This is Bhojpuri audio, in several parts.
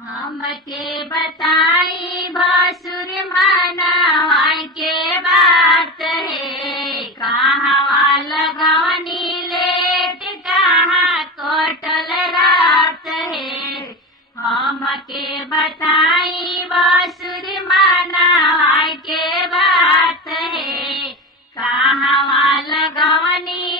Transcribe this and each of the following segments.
हमके बताई भसुर मनवा के बात है। कहाँ लगवनी लेट कहाँ कोटल रात है। हमके बताई भसुर मनवा के बात है। कहाँ लगवनी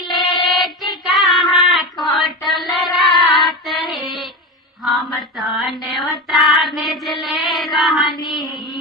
लेट कहाँ कोटल रात है। हम तो न्योता भेजले रहनी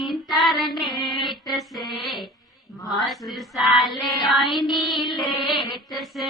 इंटरनेट से। भसुर साले आईनी लेट से।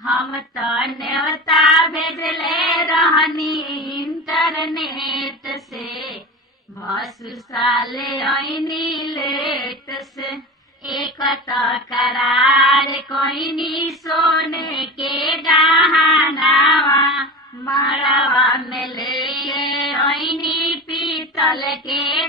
हम तो न्योता भेजले रहनी इंटरनेट से। भसुर साले आईनी लेट से। एक तो करार कोईनी सोने के गहनावा। मड़वा में ले आईनी पीतल के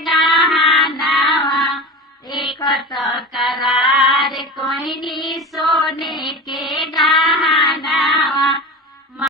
गहनावा। एक तो करार कोईनी सोने